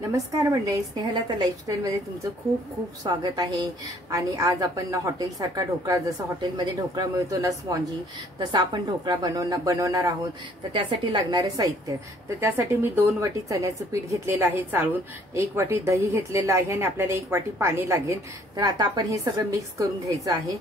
नमस्कार मंडळी, स्नेहलता लाईफस्टाईलमध्ये तुमचं खूप खूप स्वागत आहे। आणि आज आपण हॉटेल सारखा ढोकळा, जसं हॉटेलमध्ये ढोकळा मिळतो ना स्पॉन्जी, तसा आपण ढोकळा बनवणार आहोत। तर त्यासाठी लागणारे साहित्य, तर त्यासाठी मी 2 वाटी चण्याचं पीठ घेतलेलं आहे चाळून, 1 वाटी दही घेतलेलं आहे आणि आपल्याला 1 वाटी पाणी लागेल। तर आता आपण हे सगळं मिक्स करून घ्यायचं आहे।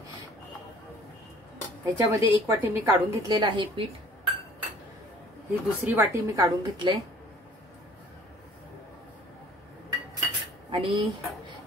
ह्याच्यामध्ये 1 वाटी मी काढून घेतलेलं आहे पीठ, ही दुसरी वाटी मी काढून घेतलंय। आणि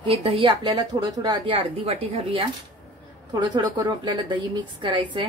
हे दही आपल्याला थोडं थोडं आधी अर्धी वाटी घालूया, थोडं थोडं करून आपल्याला दही मिक्स करायचंय।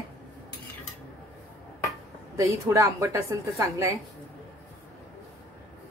दही थोडं आंबट असेल तर चांगलं आहे,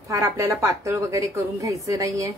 फार आपल्याला पातळ वगैरे करून घ्यायचं नाहीये।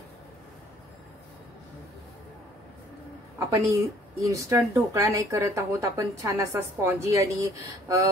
आपण इन्स्टंट ढोकळा नाही करत आहोत, आपण छान असा स्पॉन्जी आणि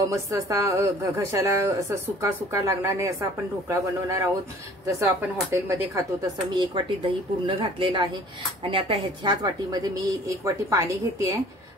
मस्त असा घशाला असं सुका सुका लागणार नाही असा आपण ढोकळा बनवणार आहोत। जसं आपण हॉटेलमध्ये खातो तसं मी 1 वाटी दही पूर्ण घातलेलं आहे। आणि आता ह्याच वाटीमध्ये मी 1 वाटी पाणी घेतेय,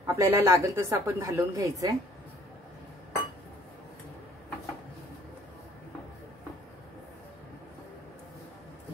आपल्याला लागेल तसं आपण घालून घ्यायचंय।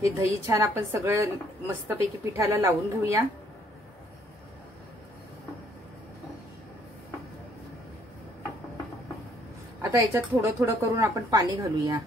हे दही छान आपण सगळं मस्तपैकी पिठाला लावून घेऊया। आता याच्यात थोडं थोडं करून आपण पाणी घालूया।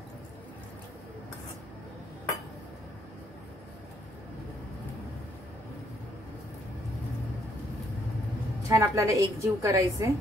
छान आपल्याला एकजीव करायचंय।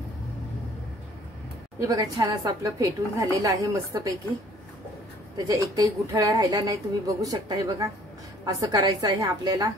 हे बघा, छान असं आपलं फेटून झालेलं आहे मस्तपैकी, त्याच्या एकही गुठळा राहिला नाही, तुम्ही बघू शकता। हे बघा, असं करायचं आहे आपल्याला।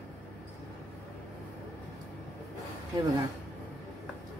हे बघा,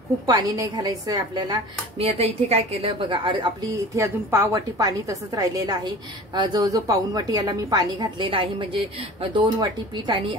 खूप पाणी नाही घालायचं आहे आपल्याला। मी आता इथे काय केलं बघा, आपली इथे अजून पाव वाटी पाणी तसंच राहिलेलं आहे। जवळजवळ पाऊण वाटी याला मी पाणी घातलेलं आहे, म्हणजे 2 वाटी पीठ आणि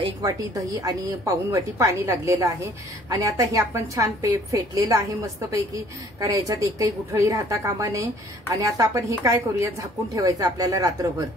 1 वाटी दही आणि पाऊण वाटी पाणी लागलेलं आहे। आणि आता हे आपण छान फेटलेलं आहे मस्तपैकी, कारण याच्यात एकही गुठळी राहता कामा नये। आणि आता आपण हे काय करूया, झाकून ठेवायचं आपल्याला रात्रभर।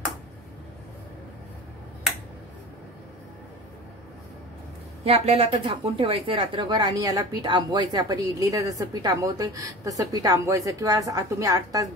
हे आपल्याला आता झाकून ठेवायचंय रात्रभर आणि याला पीठ आंबवायचं। आपण इडलीला जसं पीठ आंबवतोय तसं पीठ आंबवायचं, किंवा तुम्ही 8 तास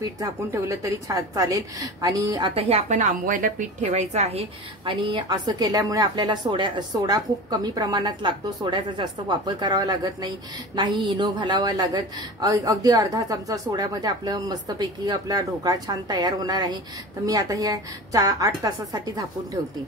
पीठ झाकून ठेवलं तरी चालेल। आणि आता हे आपण आंबवायला पीठ ठेवायचं आहे। आणि असं केल्यामुळे आपल्याला सोडा खूप कमी प्रमाणात लागतो, सोड्याचा जास्त वापर करावा लागत नाही, इनो घालावा लागत। अगदी अर्धा चमचा सोड्यामध्ये आपलं मस्तपैकी आपला ढोकळा छान तयार होणार आहे। तर मी आता हे 8 तासासाठी झाकून ठेवते।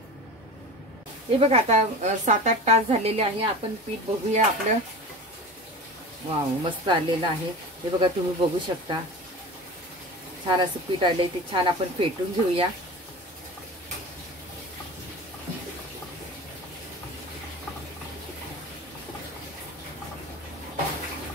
हे बघा, आता 7-8 तास झालेले आहे। आपण पीठ बघूया आपलं। वाव, मस्त आलेलं आहे। हे बघा, तुम्ही बघू शकता, छान असं पीठ आलंय। ते छान आपण फेटून घेऊया।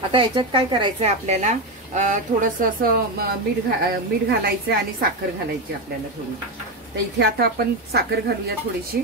आता याच्यात काय करायचंय आपल्याला, थोडंसं असं मीठ घालायचं आणि साखर घालायची आपल्याला थोडी। तर इथे आता आपण साखर घालूया थोडीशी।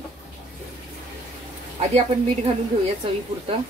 आधी आपण मीठ घालून घेऊया चवीपुरतं,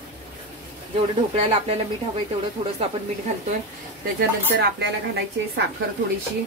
जेवढं ढोकळ्याला आपल्याला मीठ हवंय तेवढं थोडंसं आपण मीठ घालतोय। त्याच्यानंतर आपल्याला घालायची साखर थोडीशी,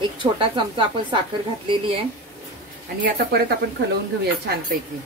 1 छोटा चमचा आपण साखर घातलेली आहे। आणि आता परत आपण खलवून घेऊया छानपैकी।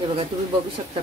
हे बघा, तुम्ही बघू शकता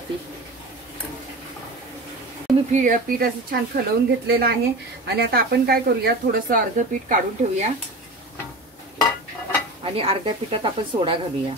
पीठ असं छान खलवून घेतलेलं आहे। आणि आता आपण काय करूया, थोडंसं अर्ध पीठ काढून ठेवूया आणि अर्ध्या पिठात आपण सोडा घालूया।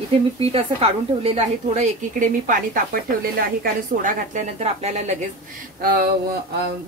इथे मी पीठ असं काढून ठेवलेलं आहे, थोडं एकीकडे मी पाणी तापत ठेवलेलं आहे, कारण सोडा घातल्यानंतर आपल्याला लगेच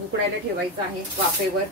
उकळायला ठेवायचं आहे वाफेवर।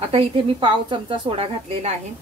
आता इथे मी पाव चमचा सोडा घातलेला आहे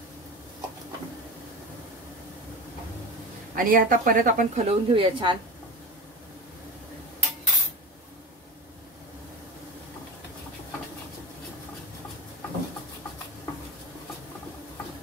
आणि आता परत आपण खलवून घेऊया छान।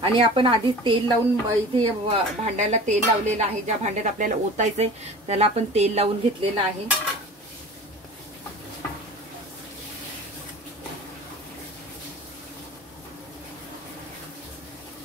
आणि आपण आधी तेल लावून, इथे भांड्याला तेल लावलेलं आहे, ज्या भांड्यात आपल्याला ओतायचंय त्याला आपण तेल लावून घेतलेलं आहे।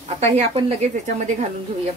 आता हे आपण लगेच याच्यामध्ये घालून घेऊया।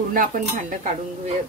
पूर्ण आपण भांड काढून घेऊया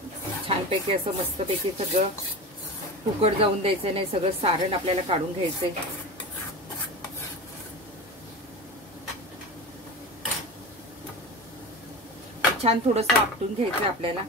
छानपैकी, असं मस्तपैकी सगळं फुकट जाऊन द्यायचं नाही, सगळं सारण आपल्याला काढून घ्यायचंय. छान थोडंसं आपटून घ्यायचं आपल्याला.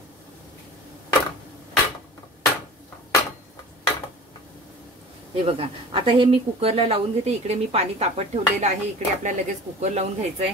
हे बघा, आता हे मी कुकरला लावून घेते. इकडे मी पाणी तापत ठेवलेलं आहे, इकडे आपल्याला लगेच कुकर लावून घ्यायचंय.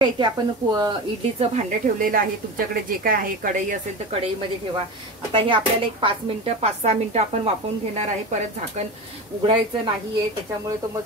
इथे आपण इडलीचं भांडं ठेवलेलं आहे. तुमच्याकडे जे काय आहे, कढई असेल तर कढईमध्ये ठेवा. आता हे आपल्याला एक 5-6 मिनिटं आपण वाफवून घेणार आहे. परत झाकण उघडायचं नाहीये, त्याच्यामुळे तो मग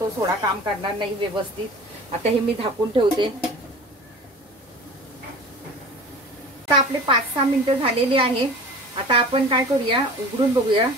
तो सोडा काम करणार नाही व्यवस्थित. आता हे मी झाकून ठेवते. आता आपले 5-6 मिनिटं झालेली आहे. आता आपण काय करूया, उघडून बघूया.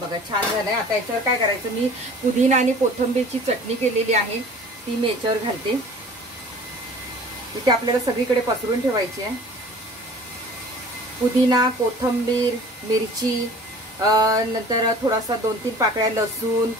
बघा, छान झालंय. आता याच्यावर काय करायचं, मी पुदिना आणि कोथिंबीरची चटणी केलेली आहे, ती मी याच्यावर घालते. इथे आपल्याला सगळीकडे पसरून ठेवायची आहे. पुदिना, कोथिंबीर, मिरची, नंतर थोडासा 2-3 पाकळ्या लसूण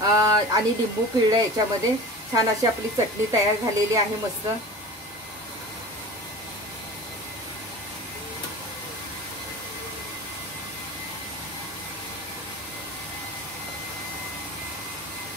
आणि लिंबू पिळलं याच्यामध्ये. छान अशी आपली चटणी तयार झालेली आहे मस्त.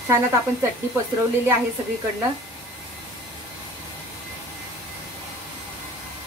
छान आता आपण चटणी पसरवलेली आहे सगळीकडनं.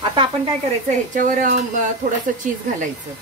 आता आपण काय करायचं, ह्याच्यावर थोडंसं चीज घालायचं.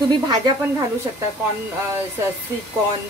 तुम्ही भाज्या पण घालू शकता, कॉर्न, स्वीट कॉर्न,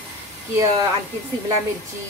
की आणखी शिमला मिरची,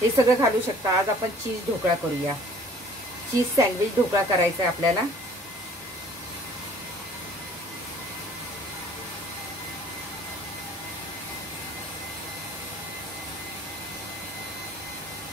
हे सगळं घालू शकता. आज आपण चीज ढोकळा करूया. चीज सँडविच ढोकळा करायचा आहे आपल्याला.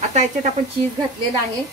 आता याच्यात आपण चीज घातलेलं आहे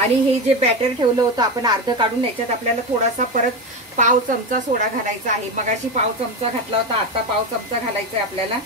आणि हे जे बॅटर ठेवलं होतं आपण अर्ध काढून, याच्यात आपल्याला थोडासा परत पाव चमचा सोडा घालायचा आहे. मगाशी पाव चमचा घातला होता, आता पाव चमचा घालायचा आहे आपल्याला.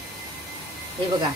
हे बघा,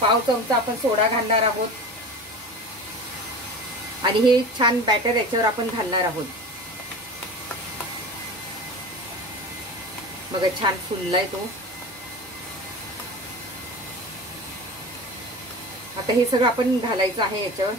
पाव चमचा आपण सोडा घालणार आहोत आणि हे छान बॅटर याच्यावर आपण घालणार आहोत. बघा, छान फुललाय तो. आता हे सगळं आपण घालायचं आहे याच्यावर.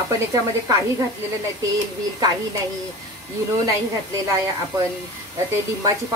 आपण याच्यामध्ये काही घातलेलं नाही, तेल बील काही नाही, इनो नाही घातलेला आहे आपण. ते लिंबाची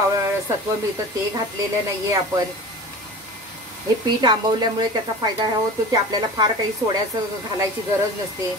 सत्व मिळतं ते घातलेलं नाहीये आपण. हे पीठ आंबवल्यामुळे त्याचा फायदा हा होतो की आपल्याला फार काही सोड्याचं घालायची गरज नसते.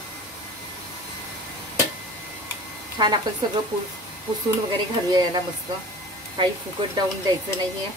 छान आपण सगळं पुसून वगैरे घालूया याला मस्त. काही फुकट जाऊन द्यायचं नाहीये.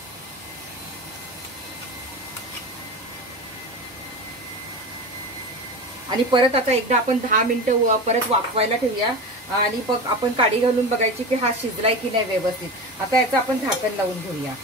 आणि परत आता एकदा आपण 10 मिनिटं परत वाफवायला ठेवूया आणि मग आपण काडी घालून बघायची की हा शिजलाय की नाही व्यवस्थित. आता याचं आपण झाकण लावून घेऊया.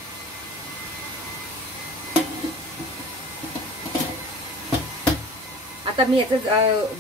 आता मी याचा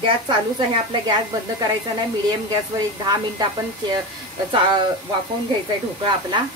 गॅस चालूच आहे, आपला गॅस बंद करायचा नाही. मीडियम गॅसवर एक 10 मिनिटं आपण वाफवून घ्यायचा आहे ढोकळा आपला.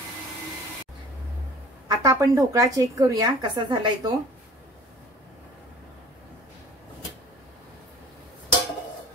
आता आपण ढोकळा चेक करूया कसा झालाय तो.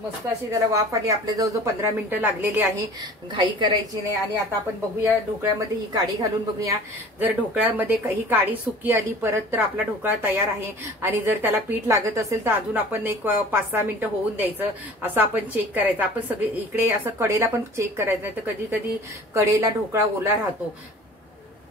मस्त अशी त्याला वाफ आली. आपल्या जवळजवळ 15 मिनिटं लागलेली आहे, घाई करायची नाही. आणि आता आपण बघूया ढोकळ्यामध्ये ही काडी घालून बघूया. जर ढोकळ्यामध्ये ही काडी सुकी आली परत तर आपला ढोकळा तयार आहे. आणि जर त्याला पीठ लागत असेल तर अजून आपण एक 5-6 मिनिटं होऊन द्यायचं. असं आपण चेक करायचं. आपण सगळे इकडे असं कडेला पण चेक करायचं नाही तर कधी कधी कडेला ढोकळा ओला राहतो.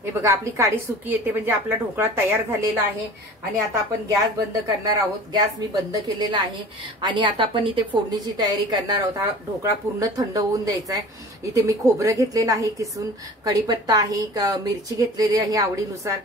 हे बघा, आपली काडी सुकी येते म्हणजे आपला ढोकळा तयार झालेला आहे. आणि आता आपण गॅस बंद करणार आहोत. गॅस मी बंद केलेला आहे आणि आता आपण इथे फोडणीची तयारी करणार आहोत. हा ढोकळा पूर्ण थंड होऊन द्यायचा आहे. इथे मी खोबरं घेतलेलं आहे किसून, कढीपत्ता आहे, मिरची घेतलेली आहे आवडीनुसार,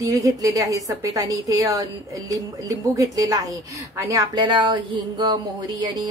तीळ घेतलेले आहे सफेद, आणि इथे लिंबू घेतलेला आहे. आणि आपल्याला हिंग, मोहरी आणि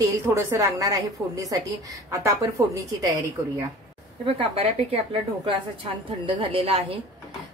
तेल थोडंसं लागणार आहे फोडणीसाठी. आता आपण फोडणीची तयारी करूया. हे बघा, बऱ्यापैकी आपला ढोकळा असा छान थंड झालेला आहे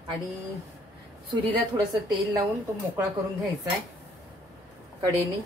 आणि सुरीला थोडंसं तेल लावून तो मोकळा करून घ्यायचा आहे कडेने.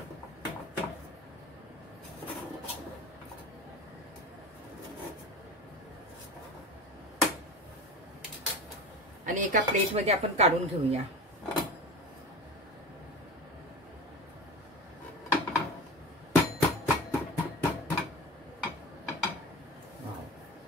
एका प्लेटमध्ये आपण काढून घेऊया.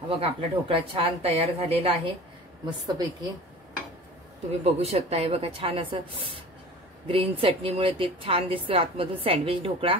बघा आपला ढोकळा छान तयार झालेला आहे मस्तपैकी. तुम्ही बघू शकता. हे बघा छान असं ग्रीन चटणीमुळे ते छान दिसतं आतमधून सँडविच ढोकळा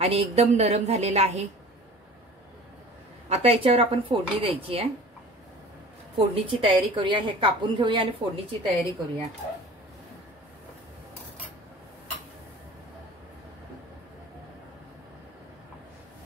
आणि एकदम नरम झालेला आहे. आता याच्यावर आपण फोडणी द्यायची आहे. फोडणीची तयारी करूया. हे कापून घेऊया आणि फोडणीची तयारी करूया.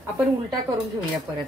आपण उलटा करून घेऊया परत.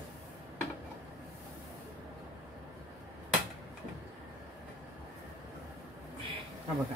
हा बघा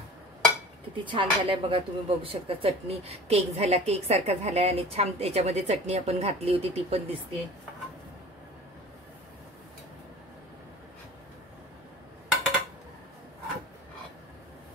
किती छान झालाय बघा. तुम्ही बघू शकता चटणी केक झाला, केक सारखा झालाय आणि छान त्याच्यामध्ये चटणी आपण घातली होती ती पण दिसते.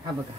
हा बघा.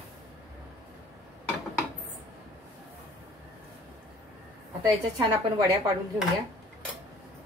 आता याच्या छान आपण वड्या पाडून घेऊया.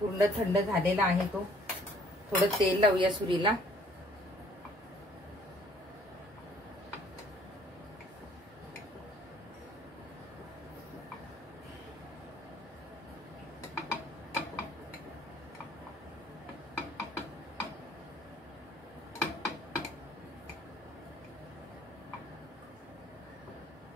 पूर्ण थंड झालेला आहे तो. थोडं तेल लावूया सुरीला.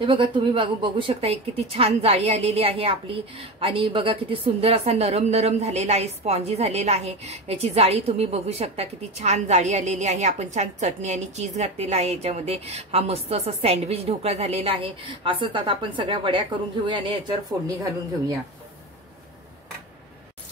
हे बघा तुम्ही बघू शकता किती छान जाळी आलेली आहे आपली. आणि बघा किती सुंदर असा नरम नरम झालेला आहे, स्पॉन्जी झालेला आहे. याची जाळी तुम्ही बघू शकता किती छान जाळी आलेली आहे. आपण छान चटणी आणि चीज घातलेला आहे याच्यामध्ये. हा मस्त असा सँडविच ढोकळा झालेला आहे. असंच आता आपण सगळ्या वड्या करून घेऊया आणि याच्यावर फोडणी घालून घेऊया.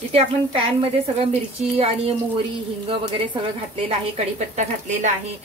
इथे आपण पॅन मध्ये सगळं मिरची आणि मोहरी हिंग वगैरे सगळं घातलेलं आहे. कढीपत्ता घातलेला आहे.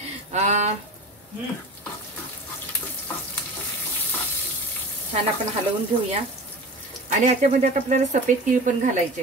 छान आपण हलवून घेऊया. आणि ह्याच्यामध्ये आता आपल्याला सफेद तीळ पण घालायचे.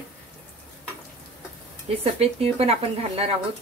हे सफेद तीळ पण आपण घालणार आहोत.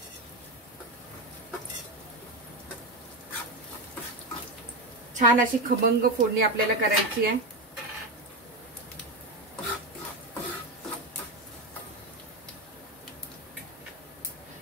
छान अशी खमंग फोडणी आपल्याला करायची आहे.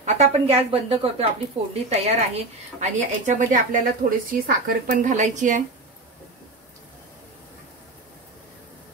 आता आपण गॅस बंद करतो. आपली फोडणी तयार आहे. आणि याच्यामध्ये आपल्याला थोडीशी साखर पण घालायची आहे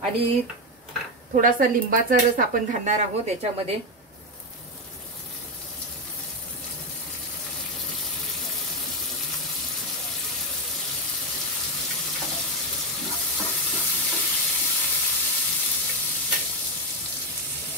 आणि थोडासा लिंबाचा रस आपण घालणार आहोत याच्यामध्ये.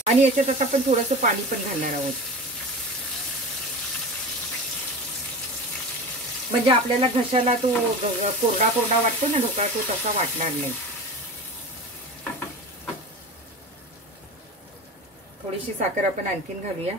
आणि याच्यात आता आपण थोडंसं पाणी पण घालणार आहोत. म्हणजे आपल्याला घशाला तो कोरडा कोरडा वाटतो ना ढोकळा, तो तसा वाटणार नाही. थोडीशी साखर आपण आणखीन घालूया.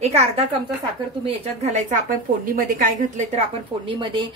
एक अर्धा चमचा साखर तुम्ही याच्यात घालायचा. आपण फोडणीमध्ये काय घातलंय तर आपण फोडणीमध्ये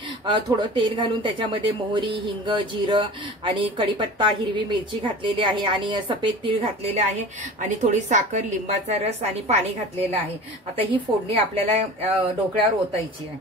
थोडं तेल घालून त्याच्यामध्ये मोहरी, हिंग, जिरं आणि कढीपत्ता, हिरवी मिरची घातलेली आहे आणि सफेद तीळ घातलेले आहे आणि थोडी साखर, लिंबाचा रस आणि पाणी घातलेलं आहे. आता ही फोडणी आपल्याला ढोकळ्यावर ओतायची आहे.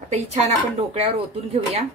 आता ही छान आपण ढोकळ्यावर ओतून घेऊया.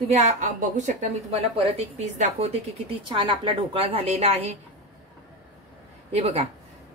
तुम्ही बघू शकता. मी तुम्हाला परत एक पीस दाखवते की किती छान आपला ढोकळा झालेला आहे. हे बघा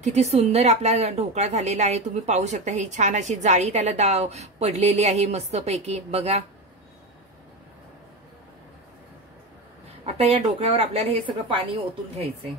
किती सुंदर आपला ढोकळा झालेला आहे. तुम्ही पाहू शकता. ही छान अशी जाळी त्याला पडलेली आहे मस्तपैकी. बघा आता या ढोकळ्यावर आपल्याला हे सगळं पाणी ओतून घ्यायचंय.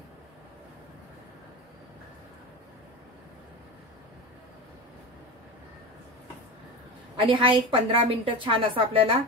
आणि हा एक 15 मिनिटं छान असा आपल्याला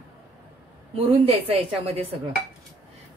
मुरून द्यायचं याच्यामध्ये सगळं.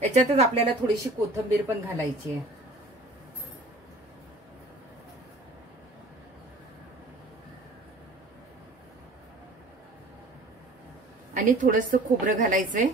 याच्यातच आपल्याला थोडीशी कोथिंबीर पण घालायची आहे. आणि थोडंसं खोबरं घालायचंय.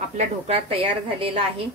आपला ढोकळा तयार झालेला आहे.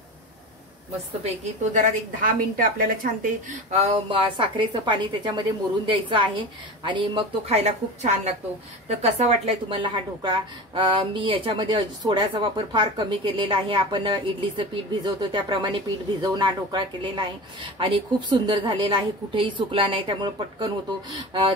मस्तपैकी तो जरा एक 10 मिनिटं आपल्याला छान ते साखरेचं पाणी त्याच्यामध्ये मुरून द्यायचं आहे आणि मग तो खायला खूप छान लागतो. तर कसा वाटलाय तुम्हाला हा ढोकळा? मी याच्यामध्ये सोड्याचा वापर फार कमी केलेला आहे. आपण इडलीचं पीठ भिजवतो त्याप्रमाणे पीठ भिजवून हा ढोकळा केलेला आहे आणि खूप सुंदर झालेला आहे. कुठेही सुकला नाही, त्यामुळे पटकन होतो.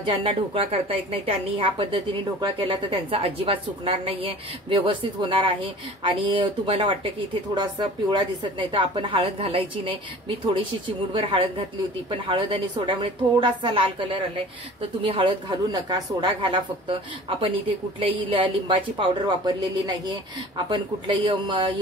ज्यांना ढोकळा करता येत नाही त्यांनी ह्या पद्धतीने ढोकळा केला तर त्यांचा अजिबात सुकणार नाहीये, व्यवस्थित होणार आहे. आणि तुम्हाला वाटतं की इथे थोडासा पिवळा दिसत नाही तर आपण हळद घालायची नाही. मी थोडीशी चिमूटभर हळद घातली होती, पण हळद आणि सोड्यामुळे थोडासा लाल कलर आलाय. तर तुम्ही हळद घालू नका, सोडा घाला फक्त. आपण इथे कुठल्याही लिंबाची पावडर वापरलेली नाहीये, आपण कुठलाही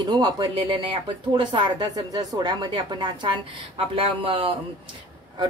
इनो वापरलेला नाही. आपण थोडासा अर्धा चमचा सोड्यामध्ये आपण हा छान आपला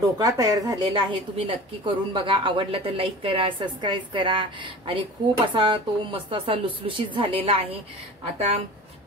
ढोकळा तयार झालेला आहे. तुम्ही नक्की करून बघा. आवडला तर लाईक करा, सबस्क्राईब करा. आणि खूप असा तो मस्त असा लुसलुशीत झालेला आहे. आता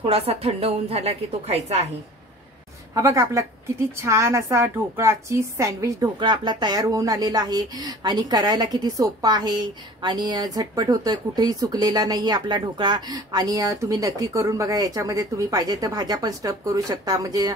थोडासा थंड होऊन झाला की तो खायचा आहे. हा बघा आपला किती छान असा ढोकळा, चीज सँडविच ढोकळा आपला तयार होऊन आलेला आहे. आणि करायला किती सोपा आहे आणि झटपट होतोय, कुठेही चुकलेला नाही आपला ढोकळा. आणि तुम्ही नक्की करून बघा. याच्यामध्ये तुम्ही पाहिजे तर भाज्या पण स्टफ करू शकता, म्हणजे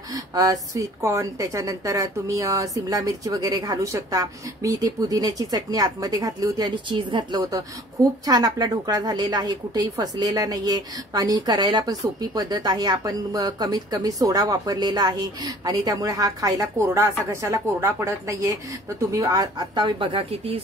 स्वीट कॉर्न, त्याच्यानंतर तुम्ही सिमला मिरची वगैरे घालू शकता. मी इथे पुदिन्याची चटणी आतमध्ये घातली होती आणि चीज घातलं होतं. खूप छान आपला ढोकळा झालेला आहे, कुठेही फसलेला नाहीये आणि करायला पण सोपी पद्धत आहे. आपण कमीत कमी सोडा वापरलेला आहे आणि त्यामुळे हा खायला कोरडा, असा घशाला कोरडा पडत नाहीये. तर तुम्ही आता बघा किती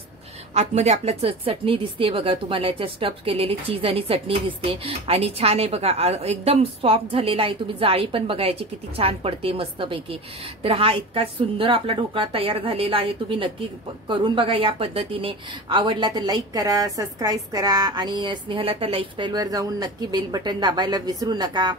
आतमध्ये आपल्या चटणी दिसते बघा, तुम्हाला याच्या स्टफ केलेली चीज आणि चटणी दिसते आणि छान आहे बघा, एकदम सॉफ्ट झालेला आहे. तुम्ही जाळी पण बघायची किती छान पडते मस्तपैकी. तर हा इतका सुंदर आपला ढोकळा तयार झालेला आहे. तुम्ही नक्की करून बघा या पद्धतीने. आवडला तर लाईक करा, सबस्क्राईब करा आणि स्नेहला तर लाईफस्टाईलवर जाऊन नक्की बेल बटन दाबायला विसरू नका.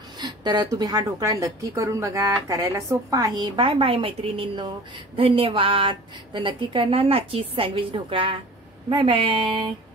तर तुम्ही हा ढोकळा नक्की करून बघा, करायला सोपा आहे. बाय बाय मैत्रिणींनो, धन्यवाद. तर नक्की करणार ना cheese sandwich dhokla. Bye bye.